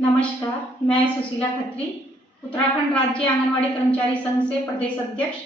नमस्कार, मैं सुशीला खत्री, उत्तराखंड राज्य आंगनवाड़ी कर्मचारी संघ से प्रदेश अध्यक्ष।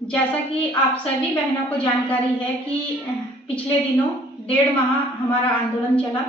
जैसा कि आप सभी बहनों को जानकारी है कि पिछले दिनों 1.5 माह हमारा आंदोलन चला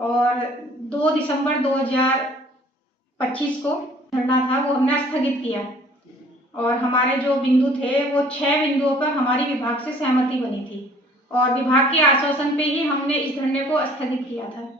और 2 दिसंबर 2025 को धरना था वो हमने स्थगित किया और हमारे जो बिंदु थे वो 6 बिंदुओं पर हमारी विभाग से सहमति बनी थी और विभाग के आश्वासन पे ही हमने इस धरने को स्थगित किया था।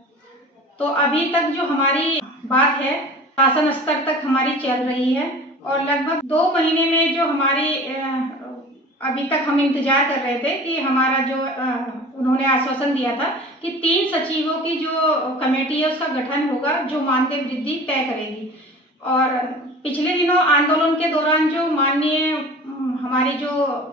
तो अभी तक जो हमारी बात है शासन स्तर तक हमारी चल रही है और लगभग 2 महीने में जो हमारी अभी तक हम इंतजार कर रहे थे कि हमारा जो उन्होंने आश्वासन दिया था कि 3 सचिवों की जो कमेटी है उसका गठन होगा जो मानदेय वृद्धि तय करेगी। और पिछले दिनों आंदोलन के दौरान जो माननीय हमारी जो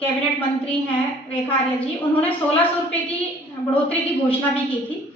कैबिनेट मंत्री हैं रेखा आर्या जी, उन्होंने 1600 रुपये की बढ़ोतरी की घोषणा भी की थी।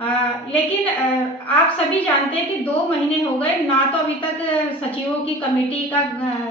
लेकिन आप सभी जानते हैं कि 2 महीने हो गए, ना तो अभी तक सचिवों की कमेटी का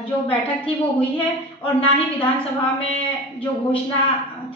जो बैठक थी वो हुई है और ना ही विधानसभा में जो घोषणा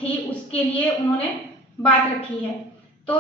थी उसके लिए उन्होंने बात रखी है। तो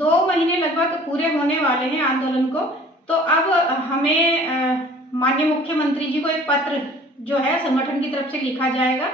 2 महीने लगभग पूरे होने वाले हैं आंदोलन को। तो अब हमें माननीय मुख्यमंत्री जी को एक पत्र जो है संगठन की तरफ से लिखा जाएगा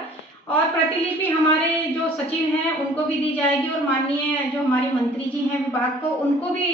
और प्रतिलिपि हमारे जो सचिव हैं उनको भी दी जाएगी और माननीय जो हमारी मंत्री जी हैं विभाग को उनको भी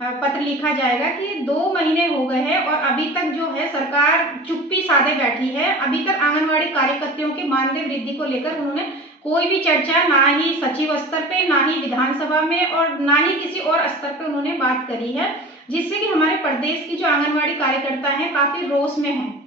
पत्र लिखा जाएगा कि 2 महीने हो गए हैं और अभी तक जो है सरकार चुप्पी साधे बैठी है। अभी तक आंगनवाड़ी कार्यकर्तियों के मानदेय वृद्धि को लेकर उन्होंने कोई भी चर्चा ना ही सचिव स्तर पे, ना ही विधानसभा में और ना ही किसी और स्तर पे उन्होंने बात करी है, जिससे कि हमारे प्रदेश की जो आंगनवाड़ी कार्यकर्ता हैं काफी रोष में हैं।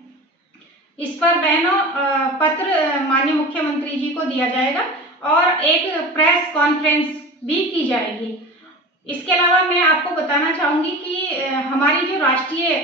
इस पर बहनों पत्र माननीय मुख्यमंत्री जी को दिया जाएगा और एक प्रेस कॉन्फ्रेंस भी की जाएगी। इसके अलावा मैं आपको बताना चाहूंगी कि हमारी जो राष्ट्रीय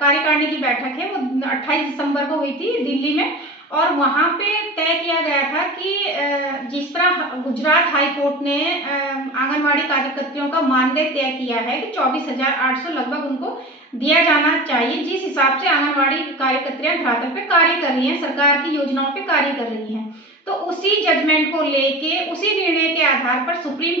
कार्यकारिणी की बैठक है वो 28 दिसंबर को हुई थी दिल्ली में और वहां पे तय किया गया था कि जिस तरह गुजरात हाई कोर्ट ने आंगनवाड़ी कार्यकर्तियों का मानदेय तय किया है कि 24,800 लगभग उनको दिया जाना चाहिए, जिस हिसाब से आंगनवाड़ी कार्यकर्तियां धरातल पे कार्य कर रही हैं, सरकार की योजनाओं पे कार्य कर रही हैं। तो उसी जजमेंट को लेके, उसी निर्णय के आधार पर सुप्रीम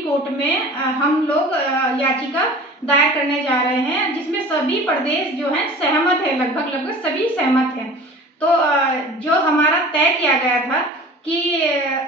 कोर्ट में हम लोग याचिका दायर करने जा रहे हैं, जिसमें सभी प्रदेश जो है सहमत है, लगभग सभी सहमत हैं। तो जो हमारा तय किया गया था कि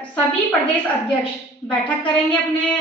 सभी प्रदेश अध्यक्ष बैठक करेंगे अपने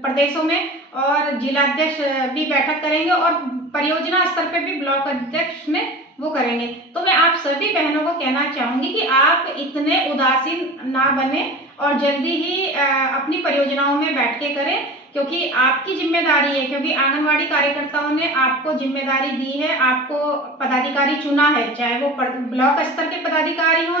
प्रदेशों में और जिलाध्यक्ष भी बैठक करेंगे और परियोजना स्तर पे भी ब्लॉक अध्यक्ष में वो करेंगे। तो मैं आप सभी बहनों को कहना चाहूंगी कि आप इतने उदासीन ना बने और जल्दी ही अपनी परियोजनाओं में बैठ के करें, क्योंकि आपकी जिम्मेदारी है, क्योंकि आंगनवाड़ी कार्यकर्ताओं ने आपको जिम्मेदारी दी है, आपको पदाधिकारी चुना है, चाहे वो ब्लॉक स्तर के पदाधिकारी हो,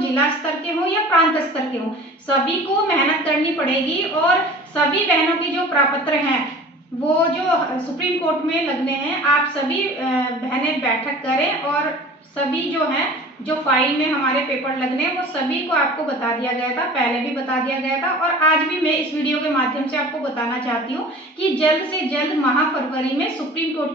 जिला स्तर के हो या प्रांत स्तर के हो, सभी को मेहनत करनी पड़ेगी और सभी बहनों की जो प्रपत्र हैं वो जो सुप्रीम कोर्ट में लगने हैं, आप सभी बहनें बैठक करें और सभी जो हैं जो फाइल में हमारे पेपर लगने हैं वो सभी को आपको बता दिया गया था, पहले भी बता दिया गया था और आज भी मैं इस वीडियो के माध्यम से आपको बताना चाहती हूँ कि जल्द से जल्द माह फरवरी में सुप्रीम कोर्ट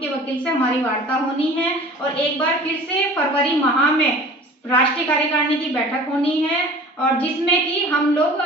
के वकील से हमारी वार्ता होनी है और एक बार फिर से फरवरी माह में राष्ट्रीय कार्यकारिणी की बैठक होनी है और जिसमें कि हम लोग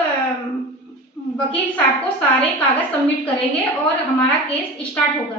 वकील साहब को सारे कागज सबमिट करेंगे और हमारा केस स्टार्ट होगा।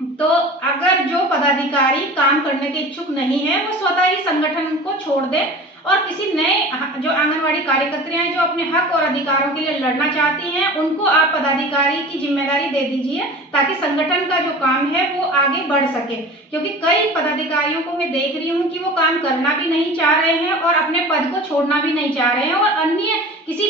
तो अगर जो पदाधिकारी काम करने के इच्छुक नहीं है वो स्वतः ही संगठन को छोड़ दे और किसी नए जो आंगनवाड़ी कार्यकर्तियां हैं जो अपने हक और अधिकारों के लिए लड़ना चाहती हैं उनको आप पदाधिकारी की जिम्मेदारी दे दीजिए, ताकि संगठन का जो काम है वो आगे बढ़ सके। क्योंकि कई पदाधिकारियों को मैं देख रही हूँ कि वो काम करना भी नहीं चाह रहे हैं और अपने पद को छोड़ना भी नहीं चाह रहे हैं और अन्य किसी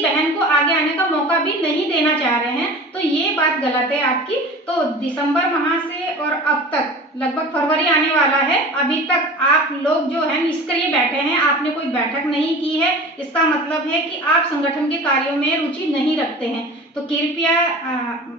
बहन को आगे आने का मौका भी नहीं देना चाह रहे हैं। तो ये बात गलत है आपकी। तो दिसंबर माह से और अब तक लगभग फरवरी आने वाला है, अभी तक आप लोग जो है निष्क्रिय बैठे हैं, आपने कोई बैठक नहीं की है, इसका मतलब है कि आप संगठन के कार्यों में रुचि नहीं रखते हैं। तो कृपया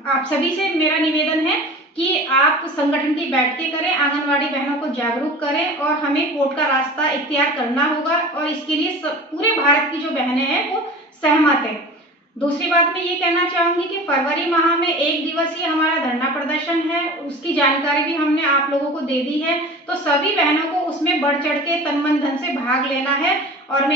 आप सभी से मेरा निवेदन है कि आप संगठन की बैठकें करें, आंगनवाड़ी बहनों को जागरूक करें और हमें कोर्ट का रास्ता इख्तियार करना होगा और इसके लिए पूरे भारत की जो बहनें हैं वो सहमत है। दूसरी बात मैं ये कहना चाहूंगी कि फरवरी माह में 1 दिवसीय हमारा धरना प्रदर्शन है, उसकी जानकारी भी हमने आप लोगों को दे दी है। तो सभी बहनों को उसमें बढ़ चढ़ के तन मन धन से भाग लेना है और मैं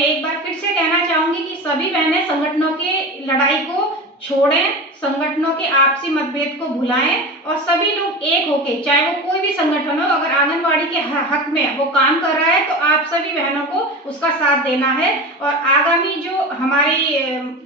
एक बार फिर से कहना चाहूंगी कि सभी बहनें संगठनों के लड़ाई को छोड़ें, संगठनों के आपसी मतभेद को भुलाएं और सभी लोग एक होके, चाहे वो कोई भी संगठन हो, अगर आंगनवाड़ी के हक में वो काम कर रहा है तो आप सभी बहनों को उसका साथ देना है। और आगामी जो हमारी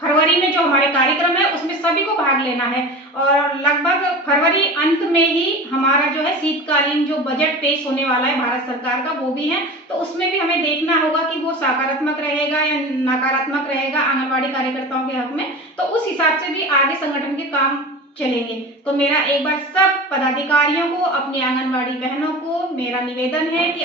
फरवरी में जो हमारे कार्यक्रम है उसमें सभी को भाग लेना है। और लगभग फरवरी अंत में ही हमारा जो है शीतकालीन जो बजट पेश होने वाला है भारत सरकार का, वो भी है। तो उसमें भी हमें देखना होगा कि वो सकारात्मक रहेगा या नकारात्मक रहेगा आंगनवाड़ी कार्यकर्ताओं के हक में। तो उस हिसाब से भी आगे संगठन के काम चलेंगे। तो मेरा एक बार सब पदाधिकारियों को, अपनी आंगनवाड़ी बहनों को मेरा निवेदन है कि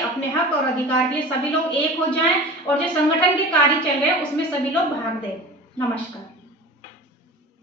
अपने हक और अधिकार के लिए सभी लोग एक हो जाएं और जो संगठन के कार्य चल रहे हैं उसमें सभी लोग भाग दें। नमस्कार।